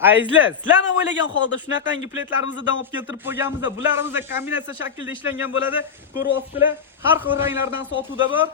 Azizlar, sizlarni o'ylagan holda shunaqangi pletlarimizdan olib keltirib qo'yganmizda, bularimiz kombinatsiya shaklda ishlangan bo'ladi. Ko'ryapsizlar, har xil ranglardan sotuvda bor.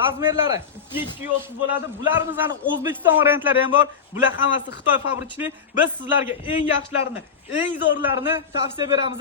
Razmerlari 2-2 bo'ladi. Bularimizni O'zbekiston variantlari ham bor. Bular hammasi Xitoy fabrichni. Biz sizlarga eng yaxshilarini, eng zo'rlarini tavsiya beramiz.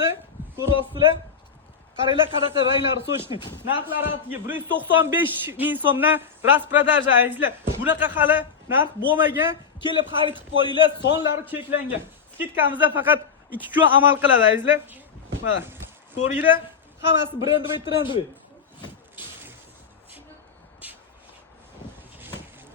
Ko'ryapsizlar. Qaranglar, qanaqa ranglari sochni. Narxlari 195 ming so'mdan rasprodaja azizlar. Bunaqa hali narx bo'lmagan. Kelib xarid qilib qo'yinglar, sonlari cheklangan. Skidkamizda faqat 2 kun amal qiladi azizlar. Mana ko'ringlar, hammasi brendovый, trendowy.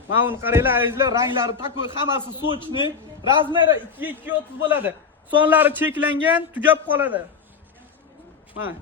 Mana buni qaranglar azizlar, ranglari takoy, hammasi sochni, razmeri 2-2 bo'ladi. Sonlari cheklangan, tugab qoladi. Mana.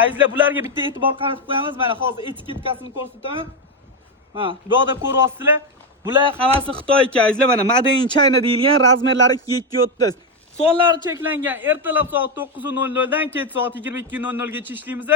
Azizlar, bularga bitta e'tibor qaratib qo'yamiz. Mana hozir etiketkasini ko'rsataman. Ha, bu yerda ko'ryapsizlar. Bular hammasi Xitoyga azizlar. Mana Made in China deyilgan, razmerlari 2-2-30. Sonlari cheklangan. Ertalab soat 9:00 dan kech soat 22:00 gacha ishlaymiz.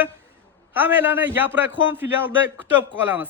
Hammalarni Yaprak Home filialida kutib qolamiz.